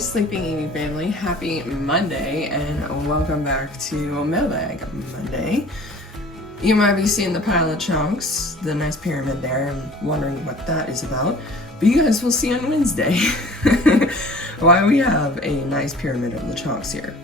Sleeping Eevee family, happy Monday and welcome back to Mailbag Monday. You might be seeing the pile of Chonks, the nice pyramid there, and wondering what that is about, but you guys will see on Wednesday why we have a nice pyramid of the Chonks here.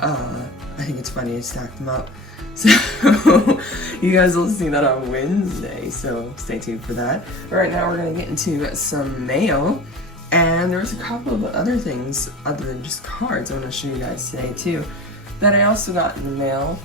I think it's funny to stack them up, so you guys will see that on Wednesday, so stay tuned for that. Right now we're going to get into some mail. And there's a couple of other things other than just cards I want to show you guys today too that I also got in the mail,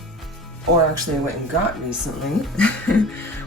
or actually I went and got recently.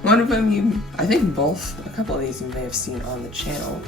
One of them I think both, a couple of these you may have seen on the channel,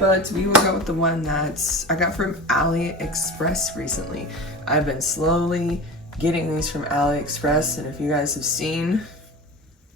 but we will go with the one that I got from AliExpress recently. I've been slowly getting these from AliExpress, and if you guys have seen,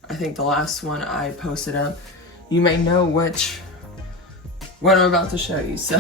I think the last one I posted up, you may know what I'm about to show you. So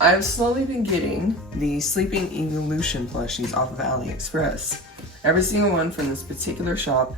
I've slowly been getting the Sleeping Evolution plushies off of AliExpress. Every single one from this particular shop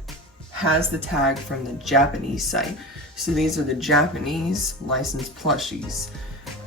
has the tag from the Japanese site. So these are the Japanese licensed plushies.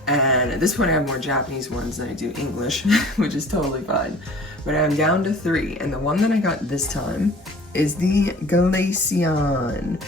And at this point I have more Japanese ones than I do English, which is totally fine. But I'm down to 3, and the one that I got this time is the Glaceon.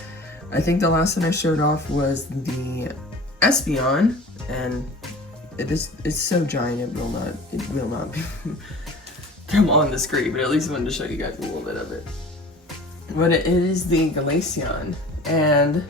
I think the last one I showed off was the Espeon, and it's so giant it will not come on the screen, but at least I wanted to show you guys a little bit of it. But it is the Glaceon, and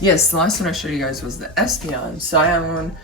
yes, the last one I showed you guys was the Espeon. So I have on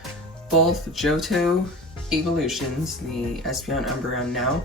both Johto evolutions, the Espeon, Umbreon now,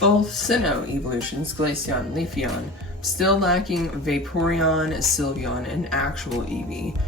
both Sinnoh evolutions, Glaceon, Leafeon. Still lacking Vaporeon, Sylveon, and actual Eevee.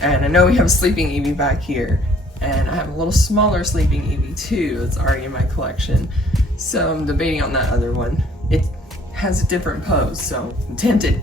And I know we have a Sleeping Eevee back here, and I have a little smaller Sleeping Eevee too that's already in my collection. So I'm debating on that other one. It has a different pose, so I'm tempted.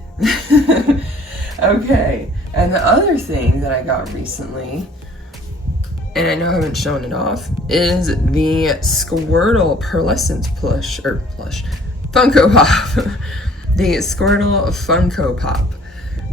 Okay, and the other thing that I got recently, and I know I haven't shown it off, is the Squirtle Pearlescent plush, Funko Pop. The Squirtle Funko Pop.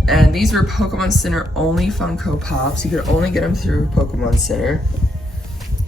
And these were Pokemon Center only Funko Pops. You could only get them through Pokemon Center.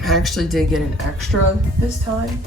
I actually did get an extra this time.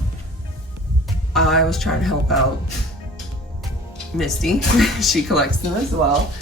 I was trying to help out Misty. She collects them as well.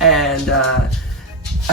And I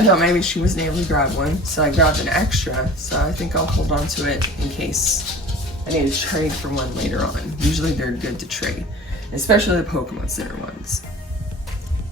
thought maybe she wasn't able to grab one, so I grabbed an extra. So I think I'll hold on to it in case I need to trade for one later on. Usually they're good to trade, especially the Pokemon Center ones.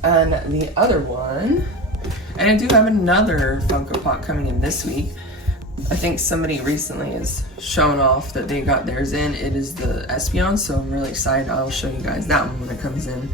And the other one, and I do have another Funko Pop coming in this week. I think somebody recently has shown off that they got theirs in. It is the Espeon, so I'm really excited. I'll show you guys that one when it comes in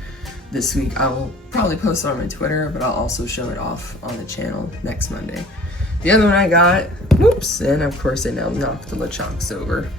this week. I will probably post it on my Twitter, but I'll also show it off on the channel next Monday. The other one I got, whoops, and of course I now knocked the Chonks over.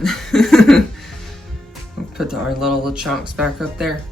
We'll put our little Chonks back up there.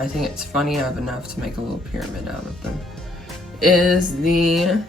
I think it's funny I have enough to make a little pyramid out of them. Is the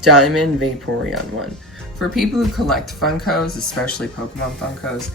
Diamond Vaporeon one. For people who collect Funkos, especially Pokemon Funkos,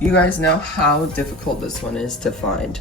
you guys know how difficult this one is to find.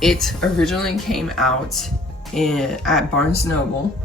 It originally came out at Barnes & Noble,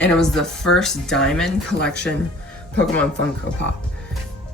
and it was the first Diamond Collection Pokemon Funko Pop.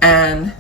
And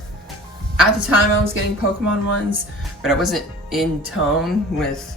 at the time I was getting Pokemon ones, but I wasn't in tone with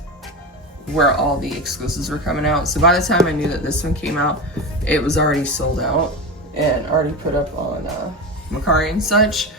where all the exclusives were coming out. So by the time I knew that this one came out, it was already sold out and already put up on Mercari and such.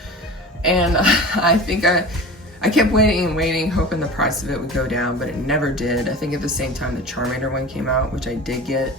And I think I kept waiting and waiting, hoping the price of it would go down, but it never did. I think at the same time the Charmander one came out, which I did get.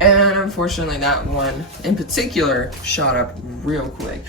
And unfortunately that one in particular shot up real quick.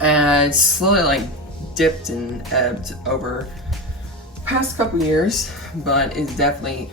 And it's slowly dipped and ebbed over the past couple years, but it's definitely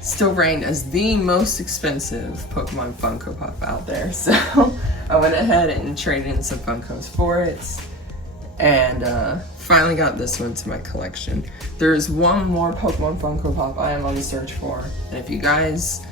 still ranked as the most expensive Pokemon Funko Pop out there. So I went ahead and traded in some Funkos for it, and finally got this one to my collection. There's one more Pokemon Funko Pop I am on the search for, and if you guys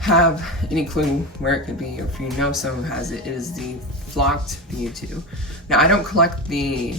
have any clue where it could be, or if you know someone who has it, it is the Flocked Mewtwo. Now I don't collect the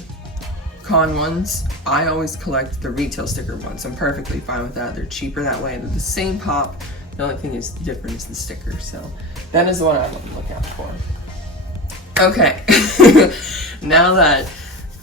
con ones, I always collect the retail sticker ones. I'm perfectly fine with that. They're cheaper that way. They're the same pop. The only thing is different is the sticker. So That is what I would look out for. Okay, now that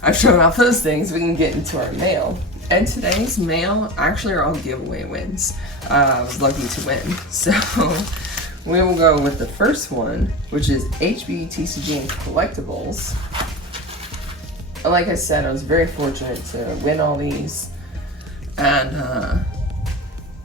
I've shown off those things, we can get into our mail. And today's mail actually are all giveaway wins. I was lucky to win. So we will go with the first one, which is HB, TCG, and Collectibles. Like I said, I was very fortunate to win all these. And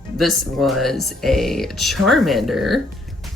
this was a Charmander,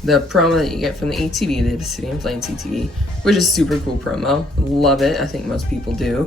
the promo that you get from the ETB, the Obsidian Plains ETB, which is super cool promo. Love it. I think most people do.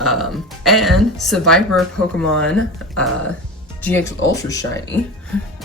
And Seviper Pokemon GX Ultra Shiny,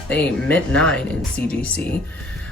a Mint 9 in CGC.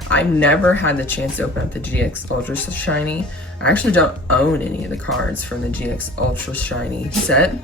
I never had the chance to open up the GX Ultra Shiny. I actually don't own any of the cards from the GX Ultra Shiny set.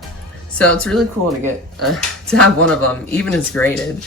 So it's really cool to get to have one of them, even as graded,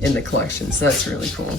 in the collection. So that's really cool.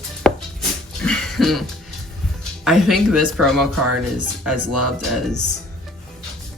I think this promo card is as loved as,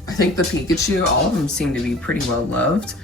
I think the Pikachu. All of them seem to be pretty well loved.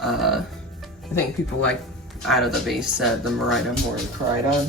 I think people like, out of the base set, the Miraidon more than Koraidon.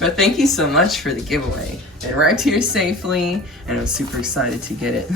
But thank you so much for the giveaway. It arrived here safely, and I was super excited to get it.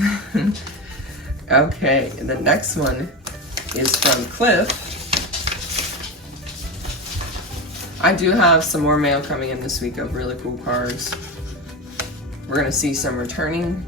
Okay, and the next one is from Cliff. I do have some more mail coming in this week of really cool cards. We're gonna see some returning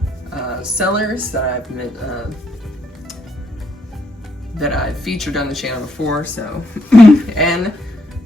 sellers that I've featured on the channel before. So, and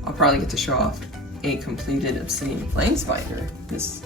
I'll probably get to show off a completed Obsidian Plains binder this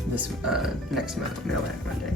next Mailbag Monday.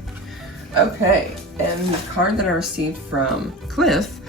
Okay, and the card that I received from Cliff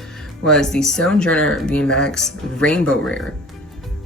was the Sojourner VMAX Rainbow Rare.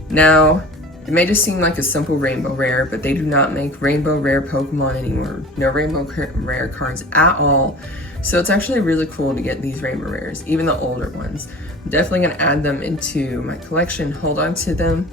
Now, it may just seem like a simple Rainbow Rare, but they do not make Rainbow Rare Pokemon anymore. No Rainbow Rare cards at all. So it's actually really cool to get these Rainbow Rares, even the older ones. I'm definitely going to add them into my collection, hold on to them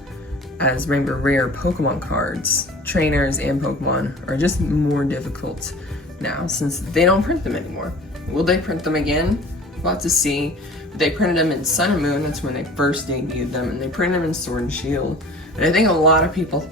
as Rainbow Rare Pokemon cards. Trainers and Pokemon are just more difficult now since they don't print them anymore. Will they print them again? We'll have to see. But they printed them in Sun and Moon, that's when they first debuted them, and they printed them in Sword and Shield. And I think a lot of people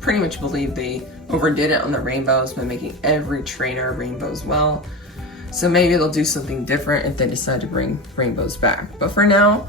pretty much believe they overdid it on the rainbows by making every trainer rainbow as well. So maybe they'll do something different if they decide to bring rainbows back. But for now,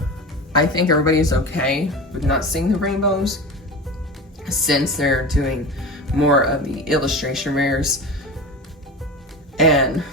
I think everybody's okay with not seeing the rainbows since they're doing more of the illustration rares. And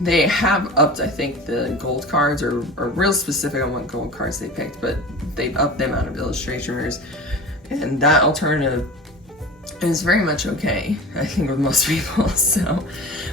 they have upped, I think, the gold cards, or real specific on what gold cards they picked, but they've upped them out of illustration rares. And that alternative is very much okay, I think, with most people. So,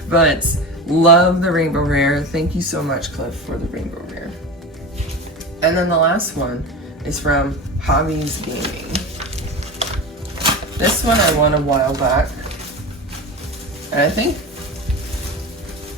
but love the Rainbow Rare. Thank you so much, Cliff, for the Rainbow Rare. And then the last one is from Hobbies Gaming. This one I won a while back. And I think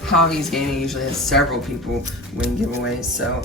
Hobbies Gaming usually has several people win giveaways, so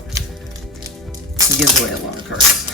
he gives away a lot of cards.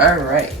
Alright.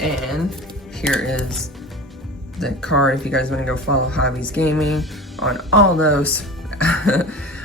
And here is the card if you guys want to go follow Hobbies Gaming on all those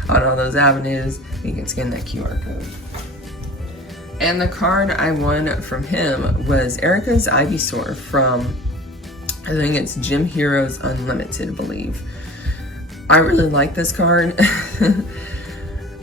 avenues. You can scan that QR code. And the card I won from him was Erica's Ivysaur from, I think it's Gym Heroes Unlimited, I believe. I really like this card.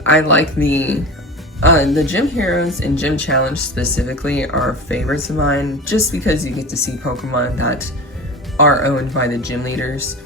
I like the Gym Heroes and Gym Challenge specifically are favorites of mine, just because you get to see Pokemon that are owned by the gym leaders.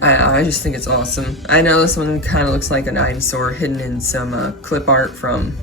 I just think it's awesome. I know this one kind of looks like an Ivysaur hidden in some clip art from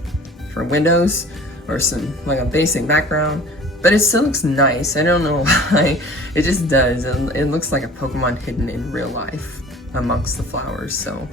Windows, or some like a basic background, but it still looks nice. I don't know why, it just does. It looks like a Pokemon hidden in real life amongst the flowers. So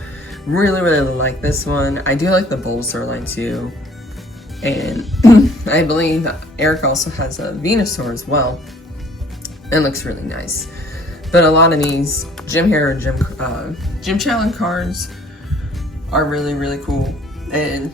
really like this one. I do like the Bulbasaur line too, and I believe Eric also has a Venusaur as well. It looks really nice. But a lot of these Gym Hero and Gym Challenge cards are really cool, and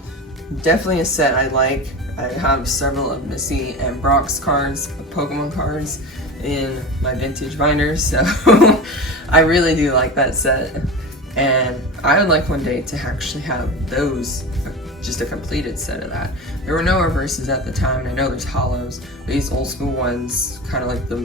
definitely a set I like. I have several of Missy and Brock's cards, Pokemon cards, in my vintage binders, so I really do like that set. And I would like one day to actually have those just a completed set of that. There were no reverses at the time, and I know there's holos, but these old school ones, kind of like the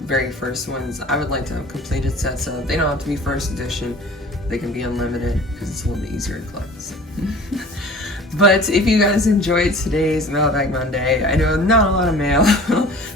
very first ones, I would like to have completed sets of. They don't have to be first edition, they can be unlimited because it's a little bit easier to collect. But if you guys enjoyed today's Mailbag Monday, I know not a lot of mail,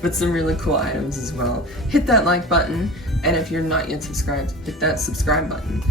but some really cool items as well, hit that like button, and if you're not yet subscribed, hit that subscribe button.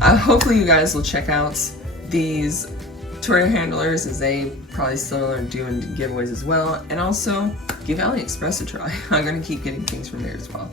Hopefully you guys will check out these Twitter handlers, as they probably still are doing giveaways as well, and also give AliExpress a try. I'm going to keep getting things from there as well.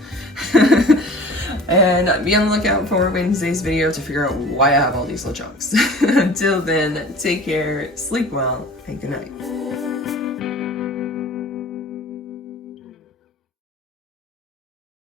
And be on the lookout for Wednesday's video to figure out why I have all these little chunks. Until then, take care, sleep well, and good night.